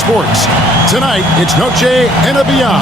Sports. Tonight, it's Noche Enabia,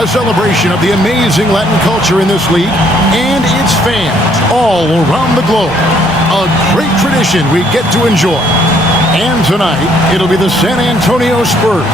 a celebration of the amazing Latin culture in this league and its fans all around the globe. A great tradition we get to enjoy. And tonight, it'll be the San Antonio Spurs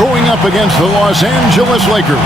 going up against the Los Angeles Lakers.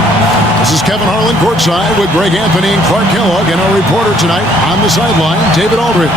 This is Kevin Harlan courtside with Greg Anthony and Clark Kellogg, and our reporter tonight on the sideline, David Aldridge.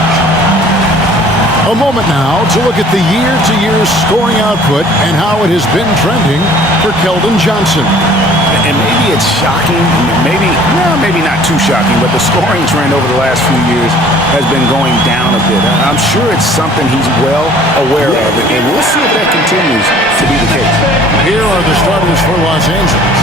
A moment now to look at the year-to-year scoring output and how it has been trending for Keldon Johnson. And maybe it's shocking, maybe not too shocking, but the scoring trend over the last few years has been going down a bit. I'm sure it's something he's well aware of, and we'll see if that continues to be the case. Here are the starters for Los Angeles.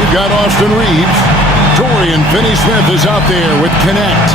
We've got Austin Reeves. Dorian Finney-Smith is out there with Connect.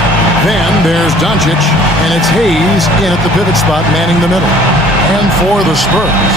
Then there's Doncic, and it's Hayes in at the pivot spot, manning the middle. And for the Spurs,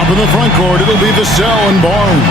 up in the front court, it'll be Vassell and Barnes.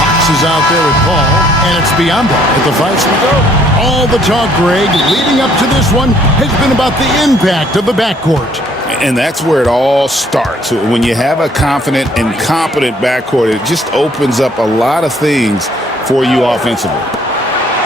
Fox is out there with Paul, and it's Biyombo at the 5 spot. All the talk, Greg, leading up to this one has been about the impact of the backcourt. And that's where it all starts. When you have a confident and competent backcourt, it just opens up a lot of things for you offensively.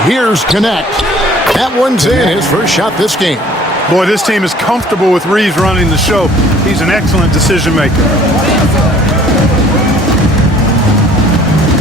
Here's Connect. That one's in, his first shot this game. Boy, this team is comfortable with Reeves running the show. He's an excellent decision maker.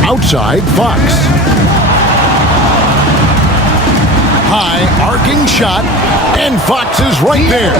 Outside, Fox. High, arcing shot, and Fox is right there.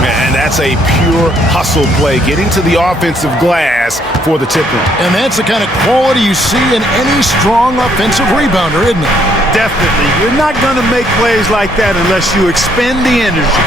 And that's a pure hustle play, getting to the offensive glass for the tip-in. And that's the kind of quality you see in any strong offensive rebounder, isn't it? Definitely. You're not going to make plays like that unless you expend the energy.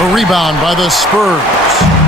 A rebound by the Spurs.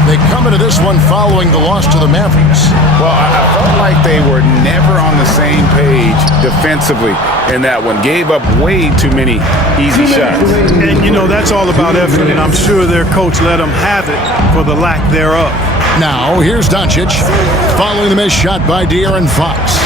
They come into this one following the loss to the Mavericks. Well, I felt like they were never on the same page defensively in that one. Gave up way too many easy shots. And, you know, that's all about effort, and I'm sure their coach let them have it for the lack thereof. Now, here's Doncic, following the missed shot by deaaronfox.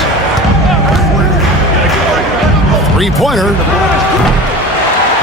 Three-pointer.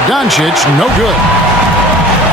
Doncic, no good.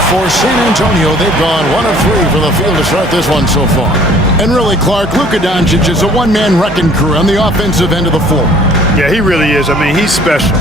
For San Antonio, they've gone 1 of 3 for the field to start this one so far. And really, Clark, Lukadoncic is a one-man wrecking crew on the offensive end of the floor. Yeah, he really is. I mean, he's special.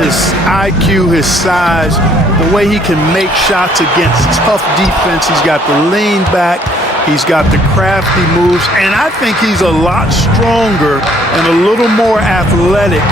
His IQ, his size, the way he can make shots against tough defense. He's got the lean back. He's got the crafty moves. And I think he's a lot stronger and a little more athletic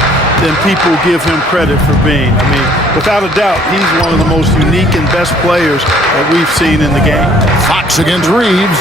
than people give him credit for being. I mean, without a doubt, he's one of the most unique and best players that we've seen in the game. Fox against Reeves.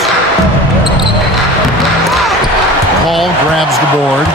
Paul grabs the board.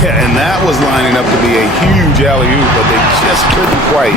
Yeah, and that was lining up to be a huge alley-oop, but they just couldn't quite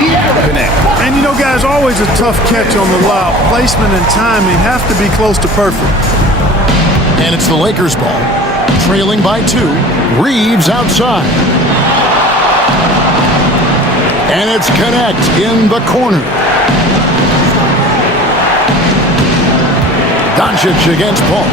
connect. And you know, guys, always a tough catch on the lob. Placement and timing have to be close to perfect. And it's the Lakers ball. Trailing by 2. Reeves outside. And it's Connect in the corner. Doncic against Paul.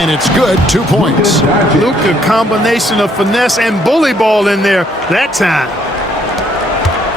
And it's good, 2 points. Luka, combination of finesse and bully ball in there that time.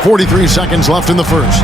43 seconds left in the first.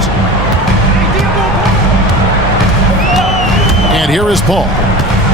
And here is Paul.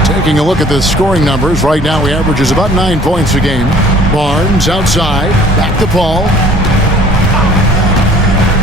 Taking a look at the scoring numbers. Right now he averages about 9 points a game. Barnes outside. Back to Paul.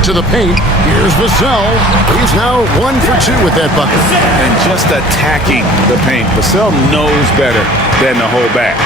To the paint. Here's Vassell. He's now 1 for 2 with that bucket. And just attacking the paint. Vassell knows better than to hold back.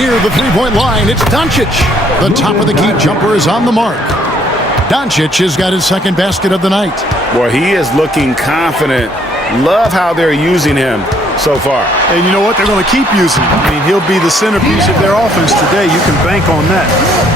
Near the three-point line, it's Doncic. The top of the key jumper is on the mark. Doncic has got his second basket of the night. Boy, he is looking confident. Love how they're using him so far. And you know what? They're going to keep using him. I mean, he'll be the centerpiece of their offense today. You can bank on that.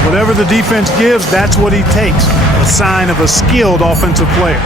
Whatever the defense gives, that's what he takes. A sign of a skilled offensive player.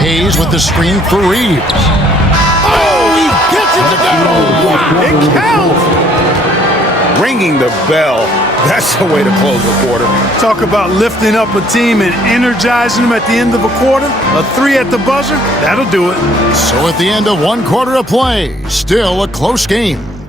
Hayes with the screen for Reeves. Oh, he gets it to go! It counts! Ringing the bell. That's the way to close the quarter. Talk about lifting up a team and energizing them at the end of a quarter. A 3 at the buzzer, that'll do it. So at the end of 1 quarter of play, still a close game.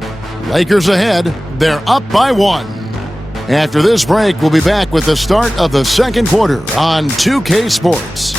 Lakers ahead, they're up by 1. After this break, we'll be back with the start of the second quarter on 2K Sports.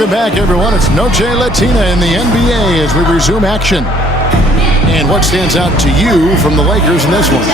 Welcome back, everyone. It's Noche Latina in the NBA as we resume action. And what stands out to you from the Lakers in this one?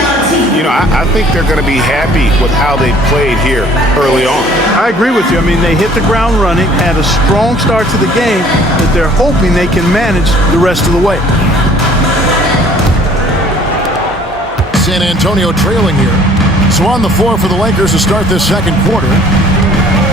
You know, I think they're going to be happy with how they played here early on. I agree with you. I mean, they hit the ground running, had a strong start to the game that they're hoping they can manage the rest of the way. San Antonio trailing here. So on the floor for the Lakers to start this second quarter.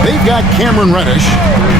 They've got Cameron Reddish,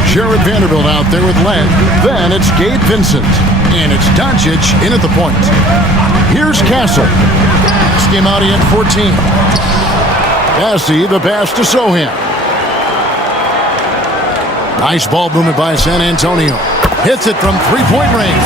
Jared Vanderbilt out there with Len. Then it's Gabe Vincent. And it's Doncic in at the point. Here's Castle. Schemati at 14. Bassi, the pass to Sohan. Nice ball movement by San Antonio. Hits it from three-point range.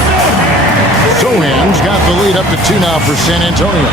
Sohan's got the lead up to 2 now for San Antonio.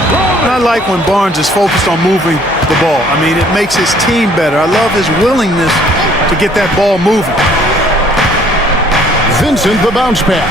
And I like when Barnes is focused on moving the ball. I mean, it makes his team better. I love his willingness to get that ball moving. Vincent, the bounce pass.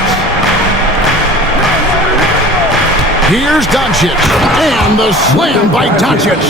Here's Doncic, and the slam by Doncic.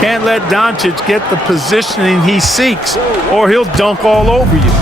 Can't let Doncic get the positioning he seeks, or he'll dunk all over you.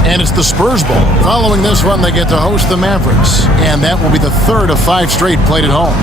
And it's the Spurs ball. Following this run, they get to host the Mavericks, and that will be the third of 5 straight played at home.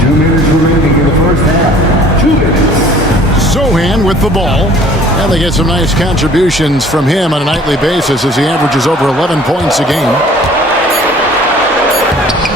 2 minutes remaining in the first half. 2 minutes. Sohan with the ball, and they get some nice contributions from him on a nightly basis as he averages over 11 points a game.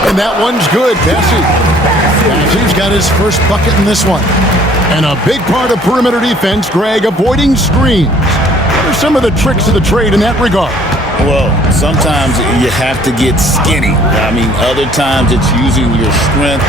And that one's good. Bassi's got his first bucket in this one. And a big part of perimeter defense, Greg, avoiding screens. What are some of the tricks of the trade in that regard? Well, sometimes you have to get skinny. I mean, other times it's using your strength.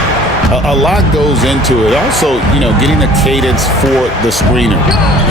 A lot goes into it. Also, you know, getting the cadence for the screener.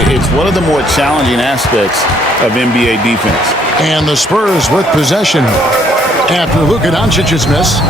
It's one of the more challenging aspects of NBA defense. And the Spurs with possession. After Lukadoncic's miss,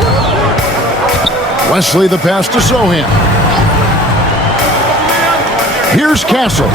Wesley the pass to Sohan. Here's Castle.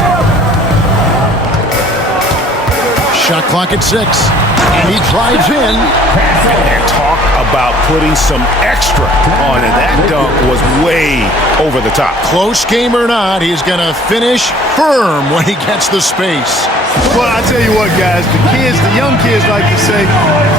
Shot clock at 6, and he drives in. And talk about putting some extra on it. That dunk was way over the top. Close game or not, he's going to finish firm when he gets the space. Well, I tell you what, guys, the young kids like to say,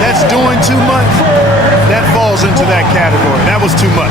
that's doing too much. That falls into that category. That was too much.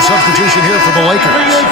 Substitution here for the Lakers.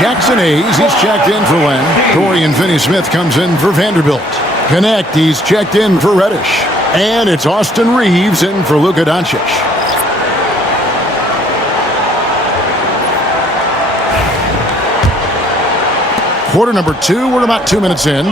Jackson Hayes, he's checked in for Len. Dorian Finney-Smith comes in for Vanderbilt. Connect, he's checked in for Reddish. And it's Austin Reeves in for Luka Doncic. Quarter number 2, we're about 2 minutes in.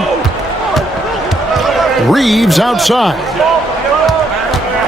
Reeves outside.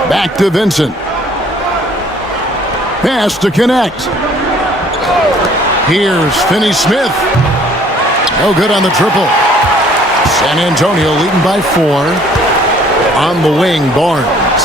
Back to Vincent. Pass to Connect. Here's Finney-Smith. No good on the triple. San Antonio leading by 4. On the wing, Barnes.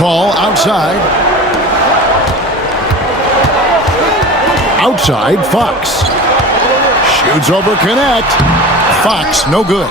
Paul outside. Outside, Fox. Shoots over Connect. Fox, no good.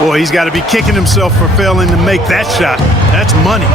Boy, he's got to be kicking himself for failing to make that shot. That's money.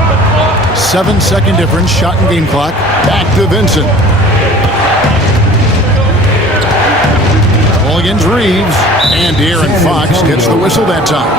7-second difference, shot and game clock. Back to Vincent. Ball against Reeves. And deaaronfox gets the whistle that time.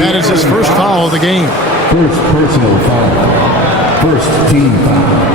That is his first foul of the game. First personal foul. First team foul.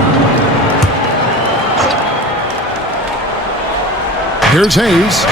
Here's Hayes.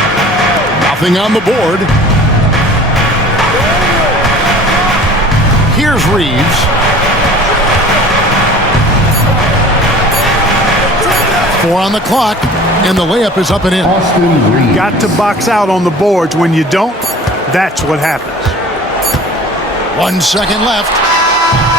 Nothing on the board. Here's Reeves. Four on the clock, and the layup is up and in. Got to box out on the boards. When you don't, that's what happens. 1 second left.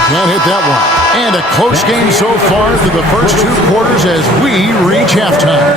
Can't hit that one. And a close game so far through the first 2 quarters as we reach halftime.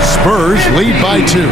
Spurs lead by 2.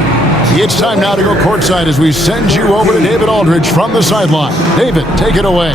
It's time now to go courtside as we send you over to David Aldridge from the sideline. David, take it away.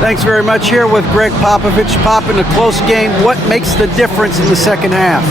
Thanks very much. Here with Greg Popovich. Pop, in a close game, what makes the difference in the second half?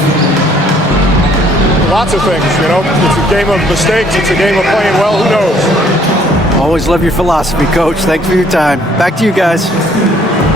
Lots of things, you know. It's a game of mistakes. It's a game of playing well. Who knows? Always love your philosophy, Coach. Thanks for your time. Back to you guys.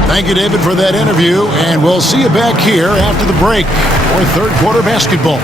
Thank you, David, for that interview, and we'll see you back here after the break for third quarter basketball.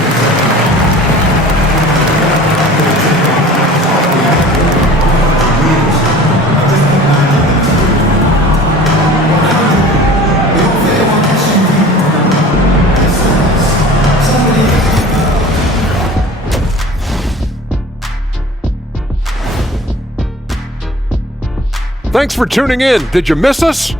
Thanks for tuning in. Did you miss us?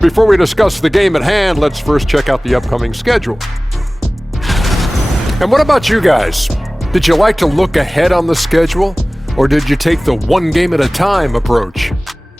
Before we discuss the game at hand, let's first check out the upcoming schedule. And what about you guys? Did you like to look ahead on the schedule, or did you take the one game at a time approach?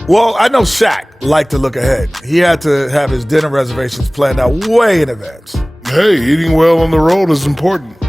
Well, I know Shaq liked to look ahead. He had to have his dinner reservations planned out way in advance. Hey, eating well on the road is important.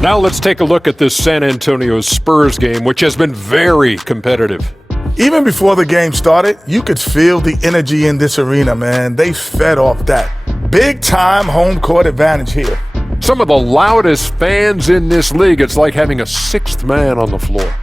Now let's take a look at this San Antonio Spurs game, which has been very competitive. Even before the game started, you could feel the energy in this arena, man. They fed off that. Big time home court advantage here. Some of the loudest fans in this league. It's like having a sixth man on the floor.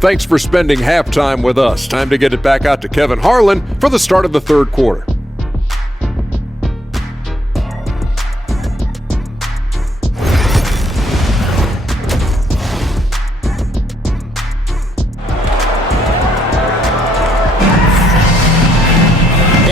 Thanks for spending halftime with us. Time to get it back out to Kevin Harlan for the start of the third quarter.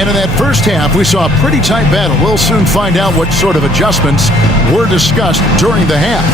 And in that first half, we saw a pretty tight battle. We'll soon find out what sort of adjustments were discussed during the half.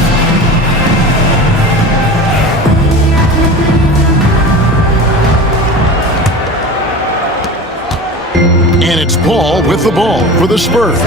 And it's Paul with the ball for the Spurs.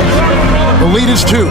The lead is 2.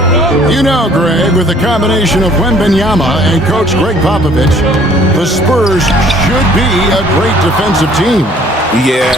You know, Greg, with a combination of Wembanyama and Coach Greg Popovich, the Spurs should be a great defensive team. Yeah,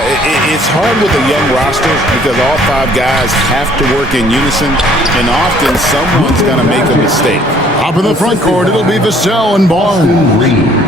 it's hard with a young roster because all 5 guys have to work in unison, and often someone's going to make a mistake. Up in the front court, it'll be Vassell and Barnes.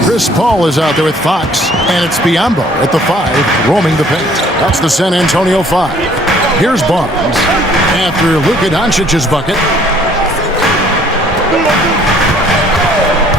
Chris Paul is out there with Fox, and it's Biyombo at the 5, roaming the paint. That's the San Antonio 5. Here's Barnes after Lukadoncic's bucket.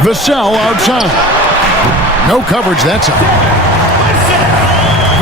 Vassell outside. No coverage that time.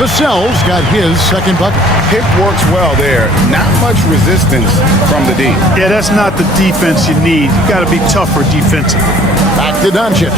Vassell's got his second bucket. Pick works well there. Not much resistance from the D. Yeah, that's not the defense you need. You got to be tougher defensively. Back to Doncic.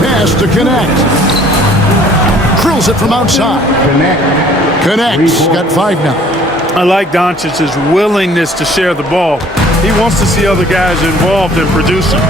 Pass to Connect. Drills it from outside. Connect's got 5 now. I like Doncic's willingness to share the ball. He wants to see other guys involved in producing.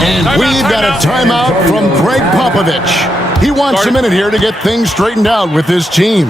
And we've got a timeout from Greg Popovich. He wants a minute here to get things straightened out with his team.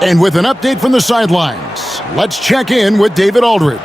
And with an update from the sidelines, let's check in with David Aldridge.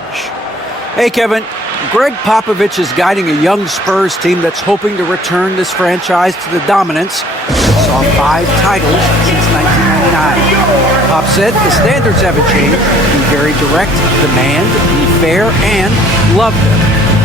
Hey, Kevin. Greg Popovich is guiding a young Spurs team that's hoping to return this franchise to the dominance that saw 5 titles since 1999. Pop said the standards haven't changed. Be very direct, demand, be fair, and love them.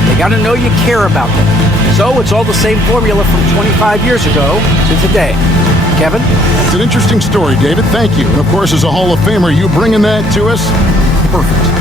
They got to know you care about them. So it's all the same formula from 25 years ago to today. Kevin? It's an interesting story, David. Thank you. And of course, as a Hall of Famer, you bringing that to us? Perfect.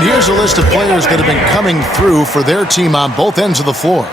And here's a list of players that have been coming through for their team on both ends of the floor.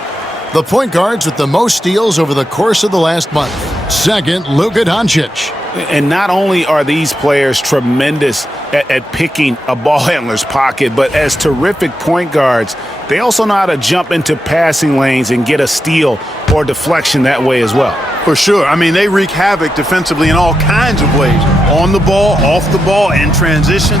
The point guards with the most steals over the course of the last month. Second, Lukadoncic. And not only are these players tremendous at picking a ball handler's pocket, but as terrific point guards, they also know how to jump into passing lanes and get a steal or deflection that way as well. For sure. I mean, they wreak havoc defensively in all kinds of ways. On the ball, off the ball, in transition.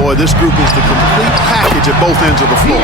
Boy, this group is the complete package at both ends of the floor.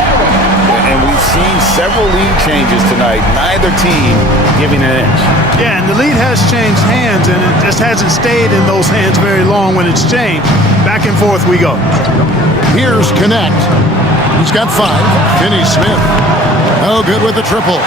And we've seen several lead changes tonight, neither team giving an inch. Yeah, and the lead has changed hands, and it just hasn't stayed in those hands very long when it's changed. Back and forth we go. Here's Connect. He's got 5. Finney Smith. No good with the triple.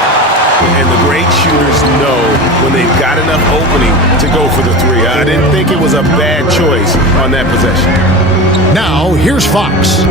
And the great shooters know when they've got enough opening to go for the 3. I didn't think it was a bad choice on that possession. Now, here's Fox.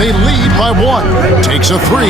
They lead by 1. Takes a 3.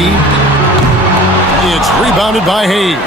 It's rebounded by Hayes.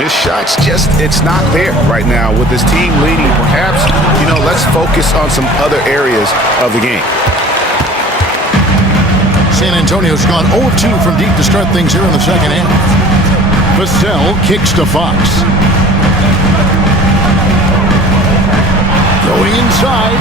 His shot's it's not there right now with his team leading. Perhaps, let's focus on some other areas of the game. San Antonio's gone 0-2 from deep to start things here in the second half. Vassell kicks to Fox. Going inside.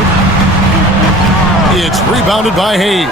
It's rebounded by Hayes.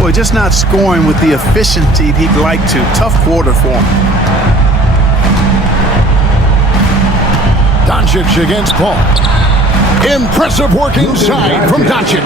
Boy, just not scoring with the efficiency he'd like to. Tough quarter for him. Doncic against Paul. Impressive work inside from Doncic.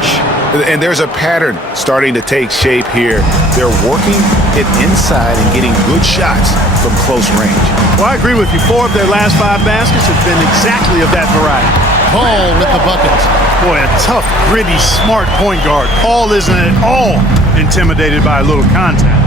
And there's a pattern starting to take shape here. They're working it inside and getting good shots from close range. Well, I agree with you. 4 of their last 5 baskets have been exactly of that variety. Paul with the bucket. Boy, a tough, gritty, smart point guard. Paul isn't at all intimidated by a little contact.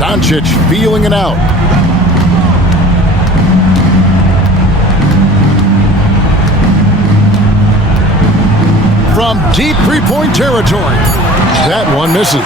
Doncic feeling it out. From deep three-point territory. That one misses.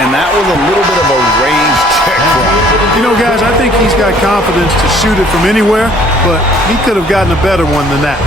And that was a little bit of a range check for him. Guys, I think he's got confidence to shoot it from anywhere, but he could have gotten a better one than that.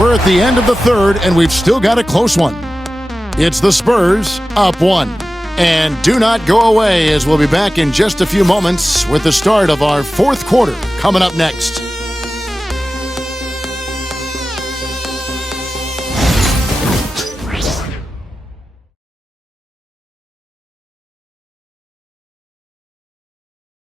We're at the end of the third, and we've still got a close one. It's the Spurs up 1. And do not go away, as we'll be back in just a few moments with the start of our fourth quarter coming up next.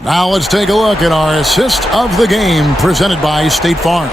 Now let's take a look at our assist of the game presented by State Farm.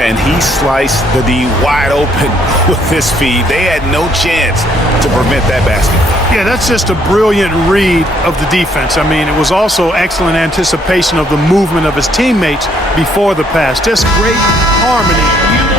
And he sliced the D wide open with his feed. They had no chance to prevent that basket. Yeah, that's just a brilliant read of the defense. I mean, it was also excellent anticipation of the movement of his teammates before the pass. Just great harmony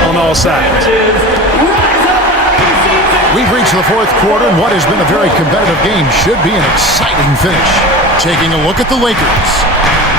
on all sides. We've reached the fourth quarter, and what has been a very competitive game should be an exciting finish. Taking a look at the Lakers.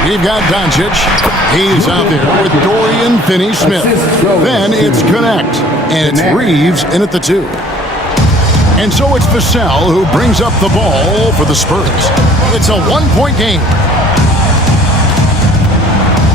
We've got Doncic. He's out there with Dorian Finney-Smith. Then it's Connect, and it's Reeves in at the 2. And so it's Vassell who brings up the ball for the Spurs. It's a 1-point game.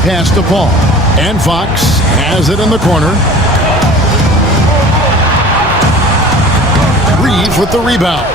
Pass to Paul. And Fox has it in the corner. Reeves with the rebound.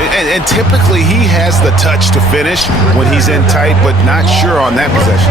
And typically he has the touch to finish when he's in tight, but not sure on that possession.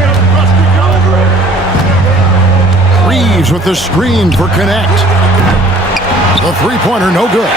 Reeves with the screen for Connect. The three-pointer, no good.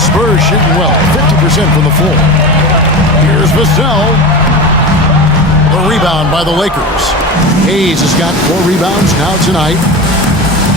Spurs shooting well, 50% from the floor. Here's Vassell. The rebound by the Lakers. Hayes has got 4 rebounds now tonight.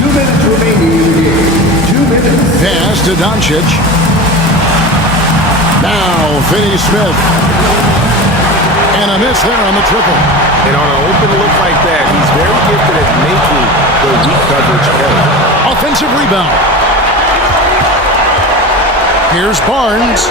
2 minutes remaining in the game. 2 minutes. Pass to Doncic. Now Finney-Smith. And a miss there on the triple. And on an open look like that, he's very gifted at making the weak coverage error. Offensive rebound. Here's Barnes.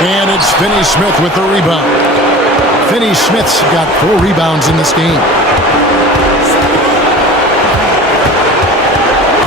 And it's Finney-Smith with the rebound. Finney-Smith's got 4 rebounds in this game.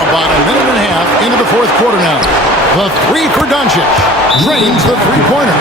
About a minute and a half into the fourth quarter now. The 3 for Doncic. Drains the three-pointer.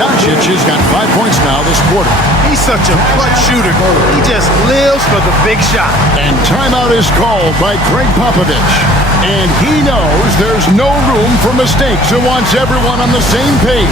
Doncic has got 5 points now this quarter. He's such a clutch shooter. He just lives for the big shot. And timeout is called by Greg Popovich. And he knows there's no room for mistakes and wants everyone on the same page.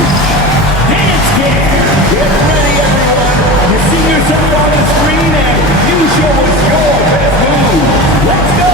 Dance Care. Get ready, everyone. You see yourself on the screen and you show us your best move. Let's go.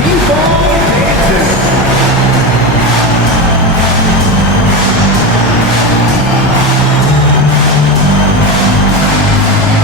Keep on dancing.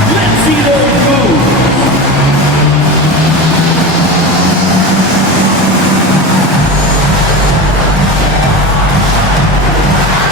Let's see those moves.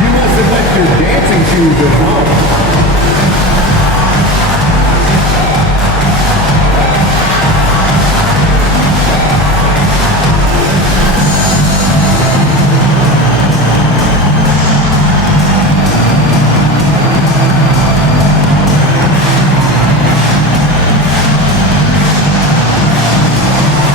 You must have left your dancing shoes at home.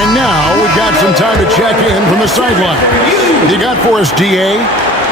And now we've got some time to check in from the sideline. What you got for us, DA?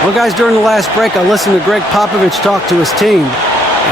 Well, guys, during the last break, I listened to Greg Popovich talk to his team.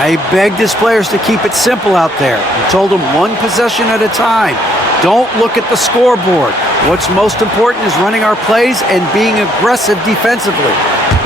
He begged his players to keep it simple out there. He told them one possession at a time. Don't look at the scoreboard. What's most important is running our plays and being aggressive defensively.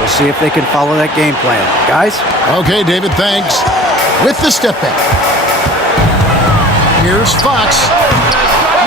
We'll see if they can follow that game plan. Guys? Okay, David, thanks. With the step back. Here's Fox.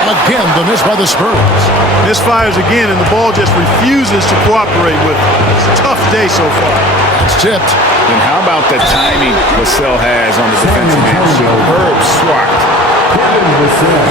Again, the miss by the Spurs. Misfires again, and the ball just refuses to cooperate with it. It's a tough day so far. It's tipped. And how about the timing Vassell has on the defensive end? Superb swat.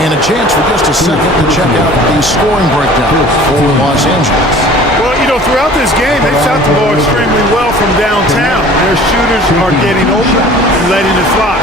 And a chance for just a second to check out the scoring breakdown for Los Angeles. Well, you know, throughout this game, they've shot the ball extremely well from downtown. Their shooters are getting open and letting it fly.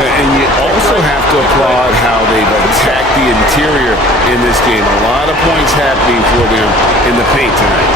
And you also have to applaud how they've attacked the interior in this game. A lot of points happening for them in the paint tonight.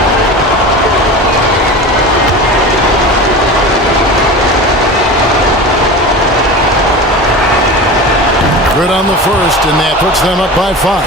Good on the first, and that puts them up by 5.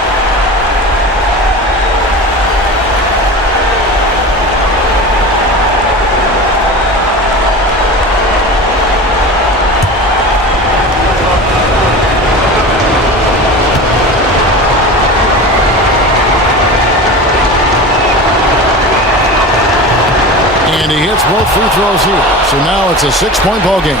And he hits both free throws here. So now it's a 6-point ball game.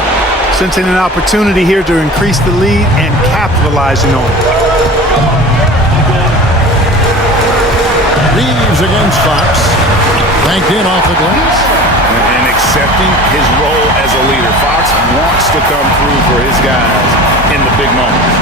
Sensing an opportunity here to increase the lead and capitalizing on it. Reeves against Fox. Banked in off the glass. And accepting his role as a leader. Fox wants to come through for his guys in the big moments.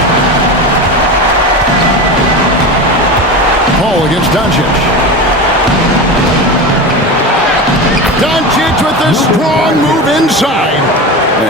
Paul against Doncic. Doncic with a strong move inside.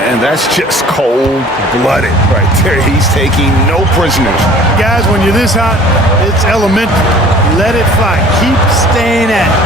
And that's just cold-blooded right there. He's taking no prisoners. Guys, when you're this hot, it's elementary. Let it fly. Keep staying at it.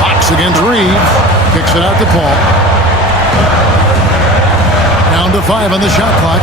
Fox against Reeves. Kicks it out to Paul. Down to 5 on the shot clock.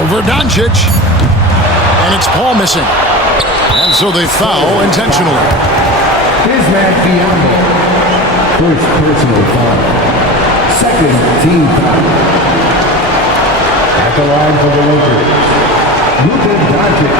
Over Doncic. And it's Paul missing. And so they foul intentionally. Bismack-Biyombo. First personal foul. Second team foul. At the line for the Lakers, Luka Doncic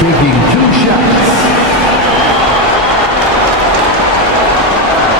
taking 2 shots.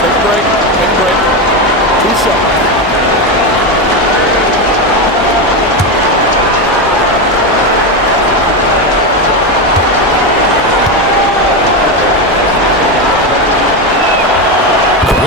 Take a break. Take a break. 2 shots.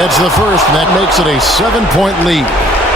It's the first, and that makes it a 7-point lead.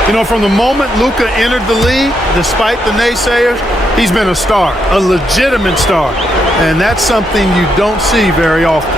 You know, from the moment Luka entered the league, despite the naysayers, he's been a star, a legitimate star. And that's something you don't see very often.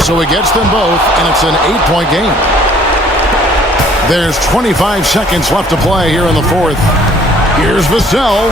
So he gets them both, and it's an 8-point game. There's 25 seconds left to play here in the fourth. Here's Vassell.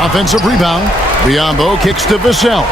Offensive rebound. Biyombo kicks to Vassell.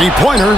Three-pointer.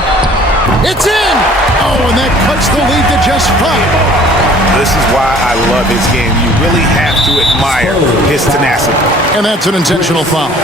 It's in! Oh, and that cuts the lead to just 5. This is why I love his game. You really have to admire his tenacity. And that's an intentional foul.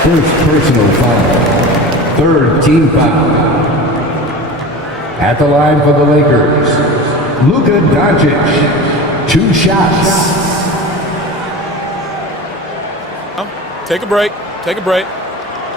First personal foul. Third team foul. At the line for the Lakers, Lukadoncic. 2 shots. Take a break. Take a break.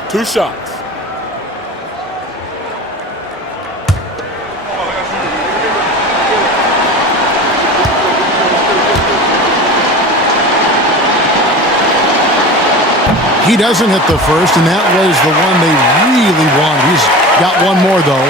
2 shots. He doesn't hit the first, and that was the one they really wanted. He's got one more, though.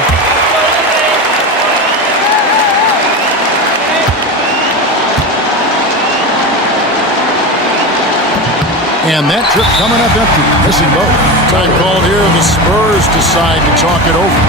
And that trip coming up empty, missing both. Time called here. The Spurs decide to talk it over.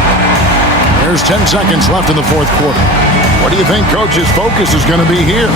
There's 10 seconds left in the fourth quarter. What do you think Coach's focus is going to be here?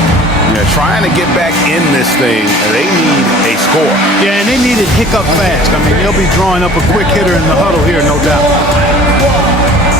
Yeah, trying to get back in this thing, they need a score. Yeah, and they need it hiccup fast. I mean, they'll be drawing up a quick hitter in the huddle here, no doubt.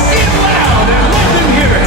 Get loud and let them hear it.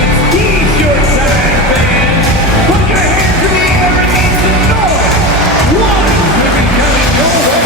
It's T-shirt time, fans. Put your hands in the air and make some noise. One could be coming your way.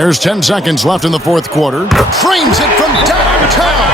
There's 10 seconds left in the fourth quarter. Trains it from downtown.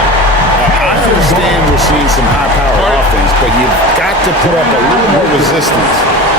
I understand we're seeing some high-power offense, but you've got to put up a little more resistance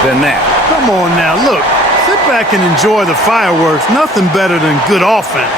than that. Come on now, look. Sit back and enjoy the fireworks. Nothing better than good offense.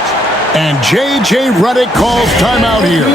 And J.J. Redick calls timeout here.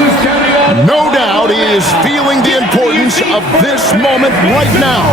No doubt he is feeling the importance of this moment right now.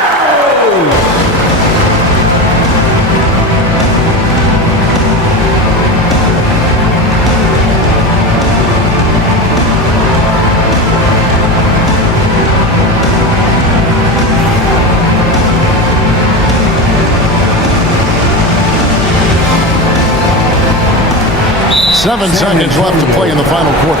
7 seconds left to play in the final quarter.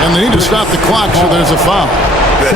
And they need to stop the clock, so there's a foul.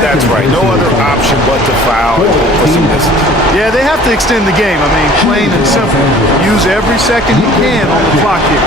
That's right. No other option but to foul and hope for some misses. Yeah, they have to extend the game. I mean, plain and simple. Use every second you can on the clock here.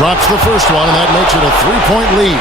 Drops the first one, and that makes it a 3-point lead.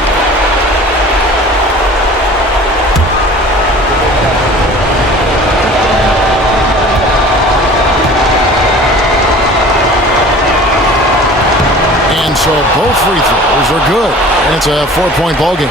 And so both free throws are good, and it's a 4-point ballgame.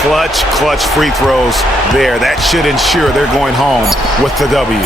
Clutch free throws there. That should ensure they're going home with the W.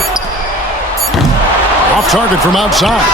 Off target from outside.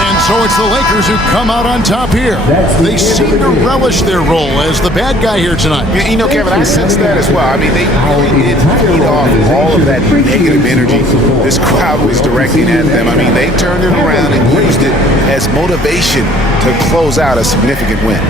And so it's the Lakers who come out on top here. They seem to relish their role as the bad guy here tonight. You know, Kevin, I sense that as well. I mean, they really did feed off all of that negative energy this crowd was directing at them. I mean, they turned it around and used it as motivation to close out a significant win.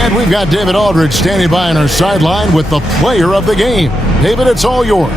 And we've got David Aldridge standing by on our sideline with the player of the game. David, it's all yours.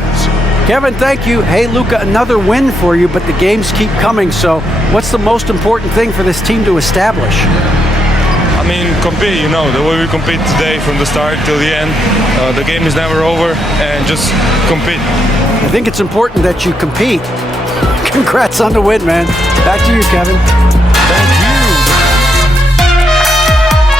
Kevin, thank you. Hey, Luka, another win for you, but the games keep coming. So what's the most important thing for this team to establish? I mean, compete, you know, the way we compete today from the start till the end. The game is never over, and just compete. I think it's important that you compete. Congrats on the win, man. Back to you, Kevin.